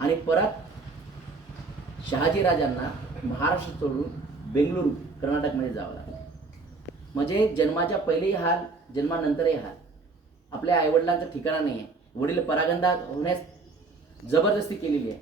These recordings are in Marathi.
आणि परत शहाजीराजांना महाराष्ट्र सोडून बेंगळुरू कर्नाटकमध्ये जावं लागलं. म्हणजे जन्माच्या पहिलेही हाल, जन्मानंतरही हाल. आपल्या आईवडिलांचं ठिकाणा नाही आहे. वडील परागंदा होण्यास जबरदस्ती केलेली आहे.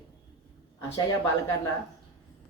अशा या बालकांना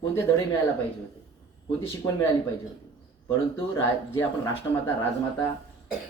कोणते धडे मिळायला पाहिजे होते, कोणती शिकवण मिळाली पाहिजे होती. परंतु जे आपण राष्ट्रमाता, राजमाता,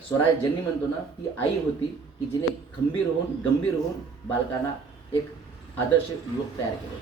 स्वराज जननी म्हणतो ना, ती आई होती की जिने गंभीर होऊन बालकांना एक आदर्श युवक तयार केले.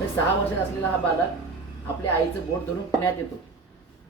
तर 6 वर्षात असलेला हा बालक आपल्या आईचं बोट धरून पुण्यात येतो.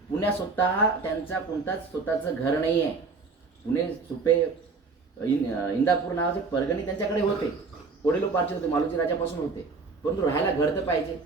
पुण्यात स्वतः त्यांचा कोणताच स्वतःचं घर नाही आहे. पुणे, सुपे, इंदापूर नावाचे परगणी त्यांच्याकडे होते. वडिलोपार्जित होते, मालोजी राजापासून होते. परंतु राहायला घर तर पाहिजे.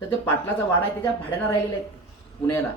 तर ते पाटलाचा वाडा आहे त्याच्या भाड्यानं राहिलेले आहेत पुण्याला.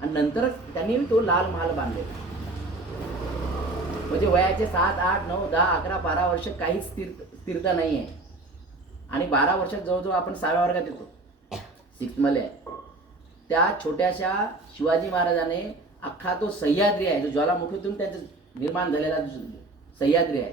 आणि नंतरच त्यांनी तो लाल महाल बांधले. म्हणजे वयाचे 7, 8, 9, 10, 11, 12 वर्ष काहीच स्थिरता नाही आहे. आणि 12 वर्षात जवळजवळ आपण 6व्या वर्गात येतो, 6th मध्ये. त्या छोट्याशा शिवाजी महाराजाने अख्खा तो सह्याद्री आहे, जो ज्वालामुखीतून त्यांचं निर्माण झालेला सह्याद्री आहे,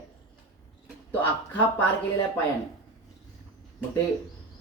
तो अख्खा पार केलेला आहे पायाने. मग ते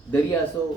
दरी असो,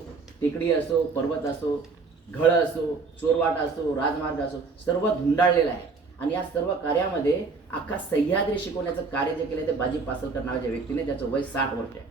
टेकडी असो, पर्वत असो, घळ असो, चोरवाट असो, राजमार्ग असो, सर्व धुंडाळलेलं आहे. आणि या सर्व कार्यामध्ये अख्खा सह्याद्री शिकवण्याचं कार्य जे केलं ते बाजी पासलकर नावाच्या व्यक्तीने, ज्याचं वय 60 वर्ष आहे.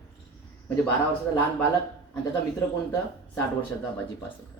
म्हणजे 12 वर्षाचा लहान बालक आणि त्याचा मित्र कोणता, 60 वर्षाचा बाजी पासलकर.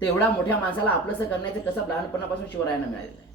तर एवढ्या मोठ्या माणसाला आपलंसं करण्याचं कसं लहानपणापासून शिवरायांना मिळालेलं आहे.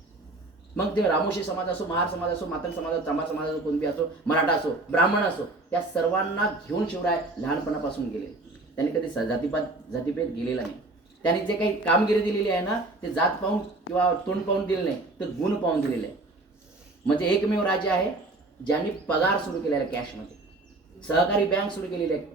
मग ते रामोशी समाज असो, महार समाज असो, मातंग समाज असो, चांभार समाज असो, कुणबी असो, मराठा असो, ब्राह्मण असो, त्या सर्वांना घेऊन शिवराय लहानपणापासून गेले. त्यांनी कधी जातीभेद गेलेला नाही. त्यांनी जे काही कामगिरी दिलेली आहे ना, ते जात पाहून किंवा तोंड पाहून दिले नाही, तर गुण पाहून दिलेले आहे. म्हणजे एकमेव राज्य आहे ज्यांनी पगार सुरू केलेला आहे कॅशमध्ये. सहकारी बँक सुरू केलेली आहे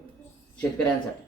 शेतकऱ्यांसाठी.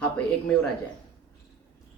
हा एकमेव राज्य आहे.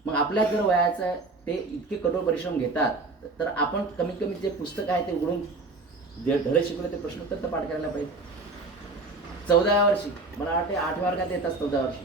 मग आपल्या जर वयाचं ते इतके कठोर परिश्रम घेतात, तर आपण कमीत कमी जे पुस्तक आहे ते उघडून जे धडे शिकवले ते प्रश्नोत्तर तर पाठ करायला पाहिजे. 14व्या वर्षी, मला वाटते 8व्या वर्गात येतात 14व्या वर्षी,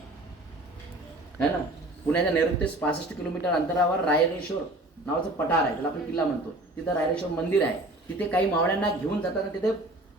है ना, पुण्याच्या नैऋत्य 65 किलोमीटर अंतरावर रायरेश्वर नावाचं पठार आहे, त्याला आपण किल्ला म्हणतो. तिथं रायरेश्वर मंदिर आहे. तिथे काही मावळ्यांना घेऊन जाताना तिथे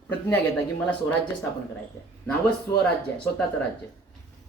प्रतिज्ञा घेतात की मला स्वराज्य स्थापन करायचं आहे. नावच स्वराज्य आहे, स्वतःचं राज्य.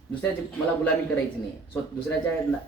दुसऱ्याची मला गुलामी करायची नाही, दुसऱ्याच्या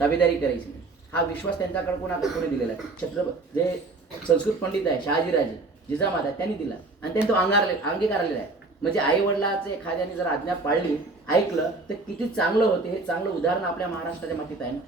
ताबेदारी करायची नाही. हा विश्वास त्यांच्याकडे कोणी दिलेला आहे. छत्रपती जे संस्कृत पंडित आहे शहाजीराजे जिजामाता, त्यांनी दिला आणि त्यांनी तो अंगीकारलेला आहे. म्हणजे आई वडिलाचे एखाद्याने जर आज्ञा पाळली, ऐकलं, तर किती चांगलं होते. हे चांगलं उदाहरण आपल्या महाराष्ट्राच्या मातीत आहे ना.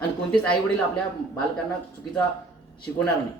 आणि कोणतेच आई वडील आपल्या बालकांना चुकीचा शिकवणार नाही.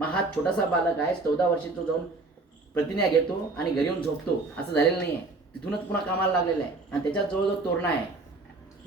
मग हा छोटासा बालक आहे, 14 वर्षी, तो जाऊन प्रतिज्ञा घेतो आणि घरी येऊन झोपतो, असं झालेलं नाही आहे. तिथूनच पुन्हा कामाला लागलेलं आहे. आणि त्याच्यात जवळजवळ तोरणा आहे.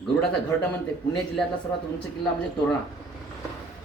गरुडाचा घरटा म्हणते. पुणे जिल्ह्यातला सर्वात उंच किल्ला म्हणजे तोरणा.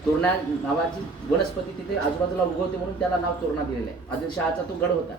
तोरणा नावाची वनस्पती तिथे आजूबाजूला उगवते म्हणून त्याला नाव तोरणा दिलेलं आहे. आदिलशहाचा तो गड होता,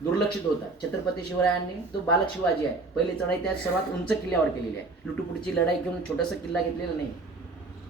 दुर्लक्षित होता. छत्रपती शिवरायांनी, तो बालक शिवाजी आहे, पहिली चढाई त्या सर्वात उंच किल्ल्यावर केलेली आहे. लुटूपुटीची लढाई घेऊन छोटासा किल्ला घेतलेला नाही.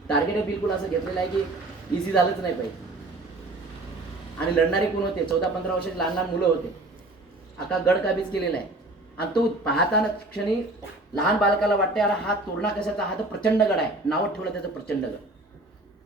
टार्गेट बिलकुल असं घेतलेलं आहे की इझी झालंच नाही पाहिजे. आणि लढणारे कोण होते, 14-15 वर्षाचे लहान लहान मुलं होते. अख्खा गड काबीज केलेला आहे. आणि तो पाहताना क्षणी लहान बालकाला वाटते, अरे हा तोरणा कशाचा, हा तर प्रचंड गड आहे. नावच ठेवलं त्याचं प्रचंड गड.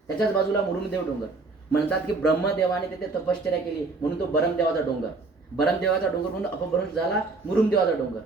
त्याच्याच बाजूला मुरुमदेव डोंगर. म्हणतात की ब्रह्मदेवाने तिथे तपश्चर्या केली म्हणून तो बरमदेवाचा डोंगर. बरमदेवाचा डोंगर म्हणून अपभ्रंश झाला मुरुमदेवाचा डोंगर.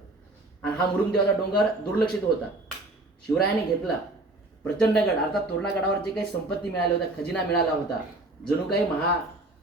आणि हा मुरुमदेवाचा डोंगर दुर्लक्षित होता. शिवरायाने घेतला प्रचंड गड. अर्थात तोरणा गडावर जे काही संपत्ती मिळाली होता, खजिना मिळाला होता, जणू काही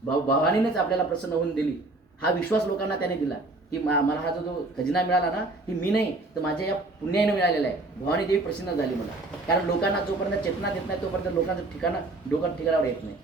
भवानीनेच आपल्याला प्रसन्न होऊन दिली. हा विश्वास लोकांना त्याने दिला की मला हा जो खजिना मिळाला ना, ही मी नाही तर माझ्या या पुण्याने मिळालेला आहे. भवानी देवी प्रसन्न झाली मला. कारण लोकांना जोपर्यंत चेतना देत नाही तोपर्यंत लोकांचं ठिकाणावर येत नाही.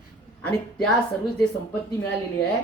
आणि त्या सर्व जे संपत्ती मिळालेली आहे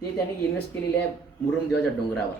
ते त्यांनी इन्व्हेस्ट केलेली आहे मुरुमदेवाच्या डोंगरावर.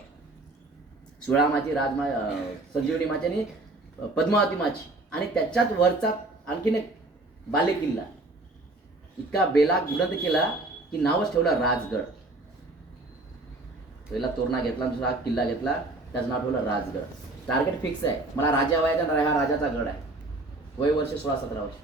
सुळामाची, संजीवनी माची आणि पद्मावती माची. आणि त्याच्यात वरचा आणखीन एक बालेकिल्ला इतका बेला बुलंद केला की नावच ठेवलं राजगड. पहिला तोरणा घेतला, दुसरा किल्ला घेतला, त्याचं नाव ठेवलं राजगड. टार्गेट फिक्स आहे, मला राजा व्हायचा, हा राजाचा गड आहे. वय वर्ष 16-17 वर्ष.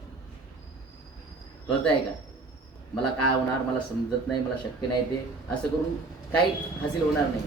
कळत आहे का, मला काय होणार, मला समजत नाही, मला शक्य नाही, ते असं करून काही हासिल होणार नाही.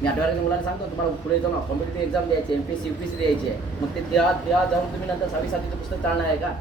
मी 8व्या वर्गाच्या मुलांना सांगतो, तुम्हाला पुढे जाऊन कॉम्पिटेटिव्ह एक्झाम द्यायची, MPSC UPSC द्यायची आहे. मग ते तेव्हा जाऊन तुम्ही नंतर 6वी-7वीचं पुस्तक चालणार आहे का?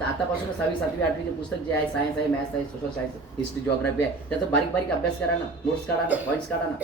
तर आतापासूनच 6वी, 7वी, 8वीचे पुस्तक जे आहे, सायन्स आहे, मॅथ्स आहे, सोशल सायन्स, हिस्ट्री, जिओग्राफी आहे, त्याचा बारीक बारीक अभ्यास करा ना, नोट्स काढा ना, पॉईंट्स काढा ना.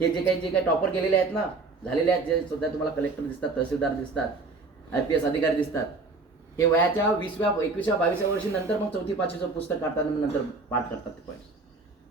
हे जे काही टॉपर केलेले आहेत ना, झालेले आहेत, जे सध्या तुम्हाला कलेक्टर दिसतात, तहसीलदार दिसतात, IPS अधिकारी दिसतात, हे वयाच्या 20व्या 21व्या 22व्या वर्षी नंतर मग 4थी 5वीचं पुस्तक काढतात आणि नंतर पाठ करतात ते पॉईंट्स.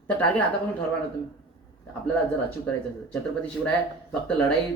तर टार्गेट आतापासून ठरवा ना तुम्ही. आपल्याला जर अचीव करायचं असेल, छत्रपती शिवराय फक्त लढाई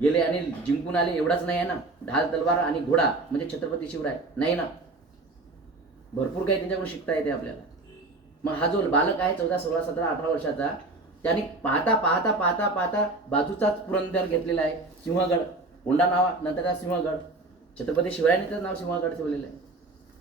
गेले आणि जिंकून आले एवढाच नाही आहे ना. ढाल तलवार आणि घोडा म्हणजे छत्रपती शिवराय नाही ना. भरपूर काही त्यांच्याकडून शिकता येते आपल्याला. मग हा जो बालक आहे 14, 16, 17, 18 वर्षाचा, त्याने पाहता पाहता पाहता पाहता बाजूचाच पुरंदर घेतलेला आहे, सिंहगड. होंडा नावा नंतर त्या सिंहगड, छत्रपती शिवरायांनी त्याचं नाव सिंहगड ठेवलेलं आहे.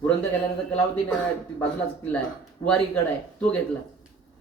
पुरंदर गेल्यानंतर कलावती बाजूलाच किल्ला आहे, कुवारीगड आहे, तो घेतला.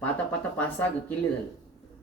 पाहता पाहता 5-6 किल्ले झाले.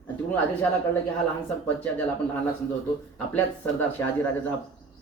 आणि तिकडून आदिलशहाला कळलं की हा लहानसा बच्चा, ज्याला आपण लहान लहान समजवतो, आपल्याच सरदार शहाजी राजाचा हा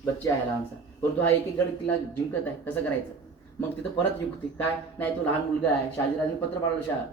बच्चा आहे लहानसा, परंतु हा एक एक गड किल्ला जिंकत आहे, कसं करायचं. मग तिथं परत युक्ती काय, नाही तो लहान मुलगा आहे, शहाजीराजांनी पत्र पाठवलं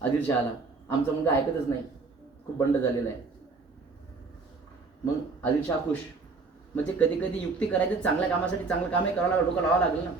आदिलशहाला, आमचा मुलगा ऐकतच नाही, खूप बंड झालेला आहे. मग आदिलशाह खुश. म्हणजे कधी कधी युक्ती करायची, चांगल्या कामासाठी चांगलं कामही करावं लागेल, डोकं लावावं लागेल ना,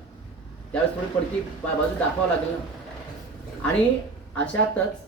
त्यावेळेस थोडी पडती बाजू दाखवावं लागेल ना. आणि अशातच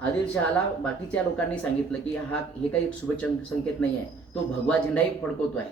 आदिलशहाला बाकीच्या लोकांनी सांगितलं की हे काही शुभ संकेत नाही आहे, तो भगवा झेंडाही फडकवतो आहे.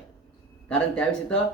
कारण त्यावेळेस इथं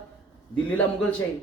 दिल्लीला मुघलशाही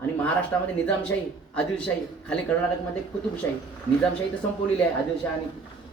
आणि महाराष्ट्रामध्ये निजामशाही, आदिलशाही, खाली कर्नाटकमध्ये कुतुबशाही. निजामशाही तर संपवलेली आहे आदिलशाह आणि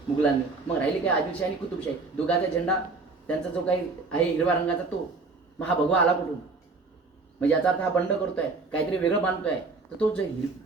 मुघलांनी, मग राहिली काय आदिलशाही आणि कुतुबशाही. दोघांचा झेंडा त्यांचा जो काही आहे हिरव्या रंगाचा, तो मग हा भगवा आला कुठून. म्हणजे याचा अर्थ हा बंड करतोय, काहीतरी वेगळं बांधतोय. तर तो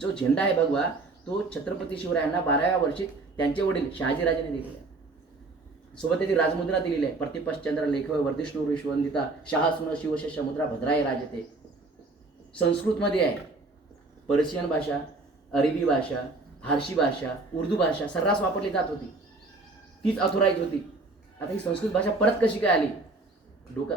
जो झेंडा आहे भगवा, तो छत्रपती शिवरायांना 12व्या वर्षी त्यांचे वडील शहाजीराजांनी दिलेला आहे. सोबत त्याची राजमुद्रा दिलेली आहे, प्रतिपश्चंद्र लेख वर्धिष्णू विश्ववंदिता शहासुन शिवशेष मुद्रा भद्राय राजते. संस्कृतमध्ये आहे, पर्शियन भाषा, अरबी भाषा, फारसी भाषा, उर्दू भाषा सर्रास वापरली जात होती, तीच ऑथोराईज होती. आता ही संस्कृत भाषा परत कशी काय आली.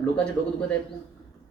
लोकांचे डोकं दुखत आहेत ना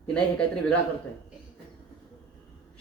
की नाही हे काहीतरी वेगळा करतोय.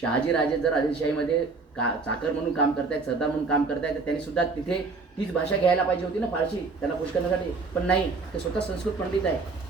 शहाजीराजे जर आदिलशाहीमध्ये चाकर म्हणून काम करतायत, सरदार म्हणून काम करतायत, तर त्यांनी सुद्धा तिथे तीच भाषा घ्यायला पाहिजे होती ना, फारसी, त्यांना खुश करण्यासाठी. पण नाही, ते स्वतः संस्कृत पंडित आहे.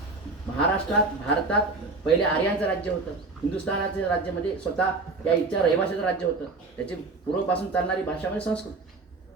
महाराष्ट्रात, भारतात पहिले आर्यांचं राज्य होतं, हिंदुस्थानाच्या राज्यामध्ये स्वतः त्या इच्छा रहिवाशाचं राज्य होतं. त्याची पूर्वपासून चालणारी भाषा म्हणजे संस्कृत.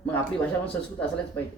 मग आपली भाषा म्हणून संस्कृत असायलाच पाहिजे.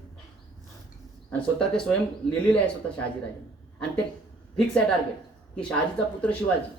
आणि स्वतः ते स्वयं लिहिलेले आहे स्वतः शहाजीराजांनी. आणि ते फिक्स आहे टार्गेट की शहाजीचा पुत्र शिवाजी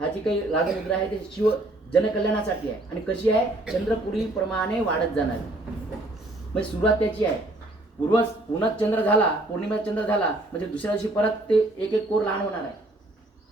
हा जी काही राजमुद्रा आहे ते शिव जनकल्याणासाठी आहे. आणि कशी आहे, चंद्रपुरीप्रमाणे वाढत जाणार. म्हणजे सुरुवात त्याची आहे. पुन्हा चंद्र झाला, पौर्णिमेचा चंद्र झाला म्हणजे दुसऱ्या दिवशी परत ते एक एक कोर लहान होणार आहे.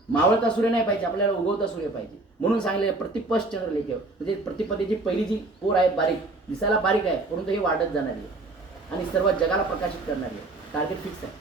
मावळता सूर्य नाही पाहिजे, आपल्याला उगवता सूर्य पाहिजे. म्हणून सांगले प्रतिपश चंद्र लेख, म्हणजे प्रतिपदेची पहिली जी कोर आहे बारीक, दिसायला बारीक आहे, परंतु हे वाढत जाणारी आहे आणि सर्व जगाला प्रकाशित करणारी आहे. टार्गेट फिक्स आहे.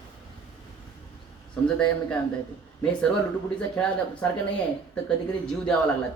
समजत आहे मी काय म्हणता येते. मी हे सर्व लुटुपुटीचा खेळासारखं नाही आहे, तर कधी कधी जीव द्यावा लागला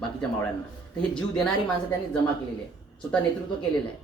बाकीच्या मावळ्यांना. तर हे जीव देणारी माणसं त्यांनी जमा केलेली आहे, स्वतः नेतृत्व केलेलं आहे.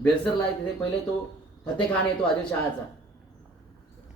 बेलसरला तिथे पहिले तो फतेखान येतो आदिलशहाचा,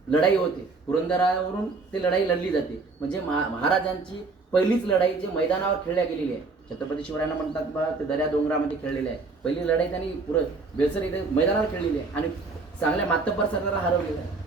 लढाई होते पुरंदरावरून, ते लढाई लढली जाते. म्हणजे महाराजांची पहिलीच लढाई जे मैदानावर खेळल्या गेलेली आहे. छत्रपती शिवरायांना म्हणतात बा ते दर्या डोंगरामध्ये खेळलेले आहे. पहिली लढाई त्यांनी बेलसर इथे मैदानावर खेळलेली आहे आणि चांगल्या मातब्बर सरदाराला हरवलेलं आहे.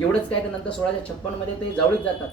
एवढंच काय, तर नंतर 1656 मध्ये ते जावळीत जातात.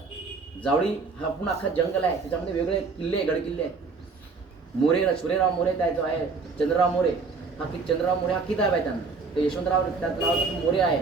जावळी हा पुन्हा अख्खा जंगल आहे, त्याच्यामध्ये वेगळे किल्ले, गडकिल्ले आहेत. सुरेराव मोरे त्या जो आहे, चंद्रराव मोरे चंद्रराव मोरे हा किताब आहे त्यांना. ते यशवंतराव त्यात नावाचा मोरे आहे,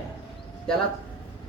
त्याला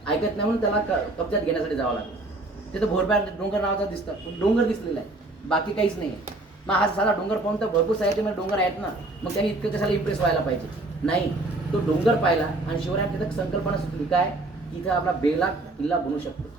ऐकत नाही म्हणून त्याला कब्जात घेण्यासाठी जावं लागतं. तिथं भोरब्याड डोंगर नावाचा दिसतात, डोंगर दिसलेला आहे, बाकी काहीच नाही आहे. मग हा साधा डोंगर पाहून तर भरपूर साहित्यामध्ये डोंगर आहेत ना, मग त्यांनी इतकं कशाला इम्प्रेस व्हायला पाहिजे. नाही, तो डोंगर पाहिला आणि शिवरायांनी तिथं संकल्पना सुचली काय, इथं आपला बेला किल्ला बनू शकतो.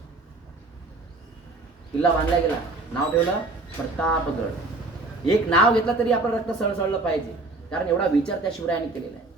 किल्ला बांधला गेला, नाव ठेवलं प्रतापगड. एक नाव घेतलं तरी आपलं रक्त सळसळलं पाहिजे, कारण एवढा विचार त्या शिवरायांनी केलेला आहे.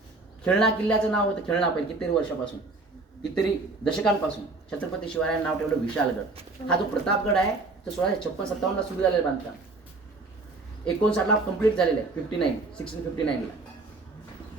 खेळणा किल्ल्याचं नाव होतं, खेळणा पहिले कितीतरी वर्षापासून, कितीतरी दशकांपासून छत्रपती शिवरायांनी नाव ठेवलं विशालगड. हा जो प्रतापगड आहे तो 1656-57 सुरू झालेला बांधकाम, 59 कंप्लीट झालेलं आहे, 1659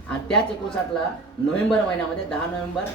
आणि त्याच 59 नोव्हेंबर महिन्यामध्ये 10 नोव्हेंबर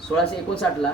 1659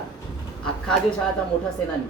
अख्खा आदिलशहाचा मोठा सेनानी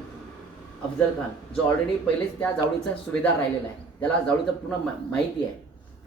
अफजल खान, जो ऑलरेडी पहिलेच त्या जावळीचा सुभेदार राहिलेला आहे, त्याला जावळीचं पूर्ण माहिती आहे,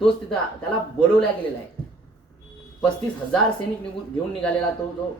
तोच तिथं त्याला बोलवल्या गेलेला आहे. 35,000 सैनिक घेऊन निघालेला तो जो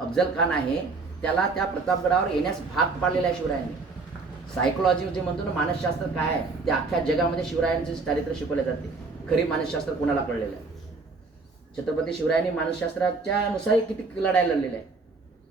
अफजल खान आहे, त्याला त्या प्रतापगडावर येण्यास भाग पाडलेला आहे शिवरायांनी. सायकोलॉजी जे म्हणतो ना, मानसशास्त्र काय आहे ते अख्ख्या जगामध्ये शिवरायांचे चारित्र्य शिकवले जाते. खरी मानसशास्त्र कोणाला कळलेलं आहे. छत्रपती शिवरायांनी मानसशास्त्राच्या नुसार किती लढायला लढलेले आहे.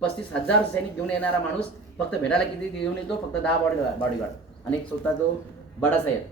35,000 सैनिक घेऊन येणारा माणूस फक्त भेटायला किती घेऊन येतो? फक्त 10 बॉडीगार्ड आणि एक स्वतः जो बडा सय्यद,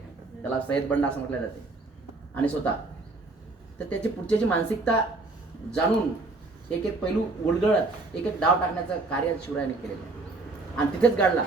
त्याला सय्यद बंडा असं म्हटलं जाते, आणि स्वतः. तर त्याची पुढच्याची मानसिकता जाणून एक एक पैलू उलगडत एक एक डाव टाकण्याचं कार्य शिवरायांनी केलेलं आहे. आणि तिथेच गाडला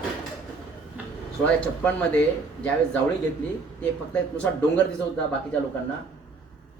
1656 मध्ये ज्यावेळेस जावळी घेतली, ते फक्त एक नुसार डोंगर दिसत होता बाकीच्या लोकांना.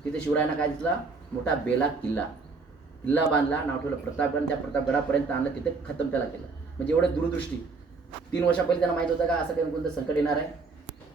तिथे शिवरायांना काय दिसला? मोठा बेला किल्ला बांधला, नाव ठेवलं प्रतापगड. त्या प्रतापगडापर्यंत आणलं, तिथे खतम त्याला केलं. म्हणजे एवढं दूरदृष्टी. 3 वर्षा पहिले त्यांना माहित होतं का असं काही कोणतं संकट येणार आहे,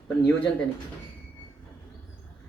पण नियोजन त्यांनी केलं.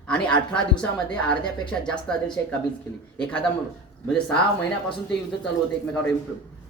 आणि 18 दिवसामध्ये अर्ध्यापेक्षा जास्त आदिलशाही काबीज केली. एखादा म्हणजे 6 महिन्यापासून ते युद्ध चालू होते एकमेकावर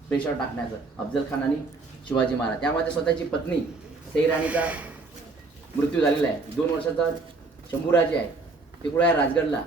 प्रेशर टाकण्याचं, अफजल खान आणि शिवाजी महाराज. त्यामध्ये स्वतःची पत्नी सईराणीचा मृत्यू झालेला आहे. 2 वर्षाचा शंभूराजे आहे, ते कुठे आहे? राजगडला.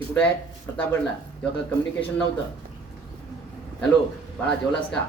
ते कुठे आहेत? प्रतापगडला. तेव्हा कम्युनिकेशन नव्हतं. हॅलो बाळा, जेवलास का?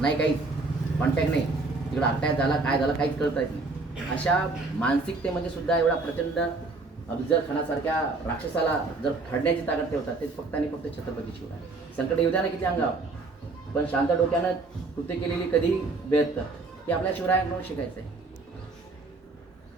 नाही, काहीच कॉन्टॅक्ट नाही. तिकडं अटॅक झाला, काय झालं काहीच कळता येत नाही. अशा मानसिकतेमध्ये सुद्धा एवढा प्रचंड अफजल खानासारख्या राक्षसाला जर खडण्याची ताकद ठेवतात, ते फक्त आणि फक्त छत्रपती शिवराय. संकट येऊ द्या ना किती अंगावर, पण शांत डोक्यानं कृत्य केलेली कधी बेहत्तर, हे आपल्या शिवरायांकडून शिकायचं आहे.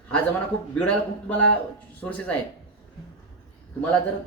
हा जमाना खूप बिघडायला खूप तुम्हाला सोर्सेस आहेत. तुम्हाला जर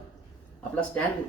आपला स्टँड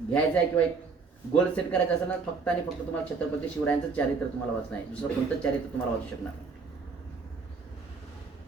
घ्यायचा आहे किंवा एक गोल सेट करायचा असेल ना, फक्त आणि फक्त तुम्हाला छत्रपती शिवरायांचं चारित्र तुम्हाला वाचणं आहे. दुसरं कोणतंच चारित्र तुम्हाला वाचू शकणार नाही.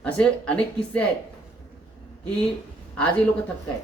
असे अनेक किस्से आहेत की आजही लोक थक्क आहेत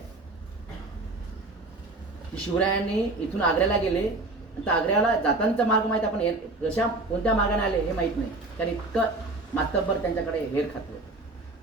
की शिवरायांनी इथून आग्र्याला गेले, तर आग्र्याला जातांचा मार्ग माहीत, आपण कशा कोणत्या मार्गाने आले हे माहीत नाही. कारण इतकं मातब्बर त्यांच्याकडे हेर खातं.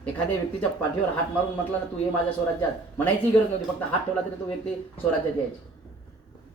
एखाद्या व्यक्तीच्या पाठीवर हात मारून म्हटलं ना, तू ये माझ्या स्वराज्यात, म्हणायची गरज नव्हती. फक्त हात ठेवला तरी तो व्यक्ती स्वराज्यात यायची.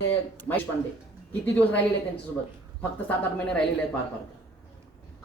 ते महेश पांडे किती दिवस राहिलेले आहेत त्यांच्यासोबत? फक्त 7-8 महिने राहिलेले आहेत फार फार.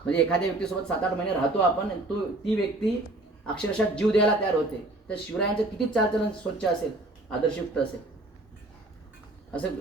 म्हणजे एखाद्या व्यक्तीसोबत 7-8 महिने राहतो आपण, ती व्यक्ती अक्षरशः जीव द्यायला तयार होते. तर शिवरायांचं किती चालचलन स्वच्छ असेल, आदर्शयुक्त असेल. असं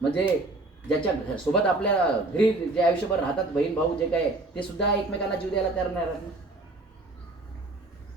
म्हणजे ज्याच्या सोबत आपल्या घरी जे आयुष्यभर राहतात बहीण भाऊ जे काय, ते सुद्धा एकमेकांना जीव द्यायला तयार नाही राहत.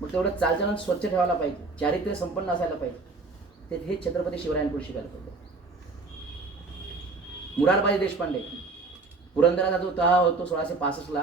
मग तेवढं चालचलन स्वच्छ ठेवायला पाहिजे, चारित्र्य संपन्न असायला पाहिजे. ते हे छत्रपती शिवरायांकडून शिकायला पाहिजे. मुरारबाई देशपांडे, पुरंदराचा जो तहा होतो 1665ला,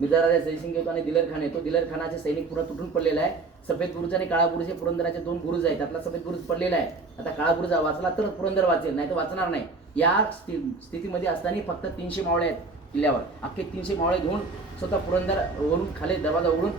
मिर्झाराजा जयसिंग येतो आणि दिलर खान येतो. दिलर खानाचे सैनिक पूर्ण तुटून पडलेला आहे. सफेद बुरुज आणि काळा बुरुज हे पुरंदराचे 2 बुरुज आहेत. त्यातला सफेद बुरुज पडलेला आहे. आता काळा बुरुज वाचला तर पुरंदर वाचेल, नाही तर वाचणार नाही. या स्थितीमध्ये असताना फक्त 300 मावळे आहेत किल्ल्यावर. अख्खे 300 मावळे घेऊन स्वतः पुरंदर वरून खाली दरवाजा उघडून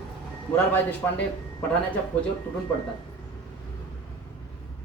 मुरारबाई देशपांडे पठाण्याच्या फौजेवर तुटून पडतात.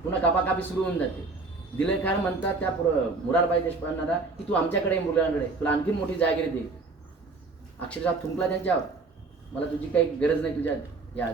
पुन्हा कापाकापी सुरू होऊन जाते. दिलर खान म्हणतात त्या मुरारबाई देशपांडेला की तू आमच्याकडे मुलांकडे, तुला आणखी मोठी जागीर देईल. अक्षरशः थुंकला त्यांच्यावर, मला तुझी काही गरज नाही तुझ्या या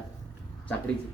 चाकरीची.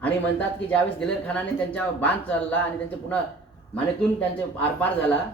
आणि म्हणतात की ज्यावेळेस दिलर खानाने त्यांच्या बाण चालला आणि त्यांचे पुन्हा मानेतून त्यांचे आरपार झाला,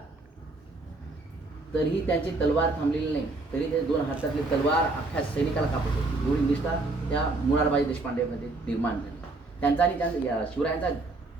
तरीही त्यांची तलवार थांबलेली नाही. तरी ते 2 हातातली तलवार अख्ख्या सैनिकाला कापत होती. एवढी निष्ठा त्या मुरारबाई देशपांडेमध्ये निर्माण झाली. त्यांचा आणि त्या शिवरायांचा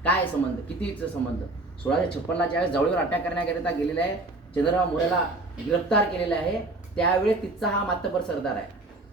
काय संबंध, कितीचा संबंध. 1656ला ज्यावेळेस जावळीवर अटॅक करण्याकरिता गेलेला आहे, चंद्रराव मोरेला गिरफ्तार केलेला आहे, त्यावेळेस तिचा हा मातब्बर सरदार आहे.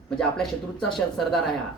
म्हणजे आपल्या शत्रूचा सरदार आहे हा,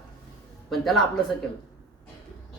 पण त्याला आपलंसं केलं.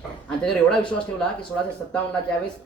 आणि त्याच्यावर एवढा विश्वास ठेवला की 1657ला ज्यावेळेस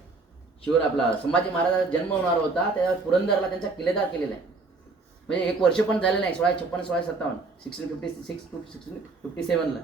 आपला संभाजी महाराजांचा जन्म होणार होता, त्यावेळेस पुरंदरला त्यांचा किल्लेदार केलेला आहे. म्हणजे 1 वर्ष पण झाले नाही. 1656-1657 1656 to 1657ला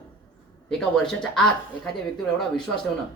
एका वर्षाच्या आत एखाद्या व्यक्तीवर एवढा विश्वास ठेवणं.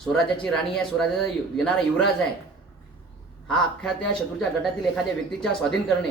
स्वराज्याची राणी आहे, स्वराज्याचा येणारा युवराज आहे, हा अख्ख्या त्या शत्रूच्या गटातील एखाद्या व्यक्तीच्या स्वाधीन करणे.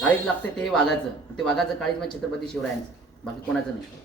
काळीज लागते ते वाघाचं, ते वाघाचं काळीज म्हणजे छत्रपती शिवरायांचं, बाकी कोणाचं नाही.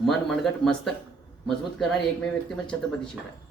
मन मनगट मस्तक मजबूत करणारी एकमेव व्यक्ती म्हणजे छत्रपती शिवराय.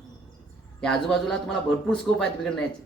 या आजूबाजूला तुम्हाला भरपूर स्कोप आहेत बिघडण्याचे,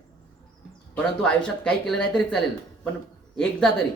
परंतु आयुष्यात काही केलं नाही तरी चालेल, पण एकदा तरी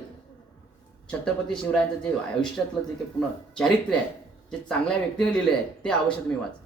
छत्रपती शिवरायांचं जे आयुष्यातलं जे काही पूर्ण चारित्र्य आहे, जे चांगल्या व्यक्तीने लिहिले आहे, ते अवश्य तुम्ही वाचा.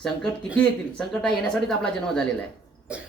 संकट किती येतील, संकट येण्यासाठीच आपला जन्म झालेला आहे.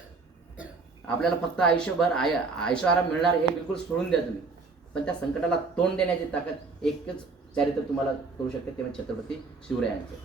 आपल्याला फक्त आयुष्यभर आयुष्याआराम मिळणार हे बिलकुल सोडून द्या तुम्ही, पण त्या संकटाला तोंड देण्याची ताकद एकच चारित्र तुम्हाला करू शकते, ते म्हणजे छत्रपती शिवरायांचं.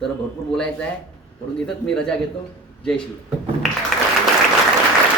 तर भरपूर बोलायचं आहे, म्हणून इथंच मी रजा घेतो. जय शिव.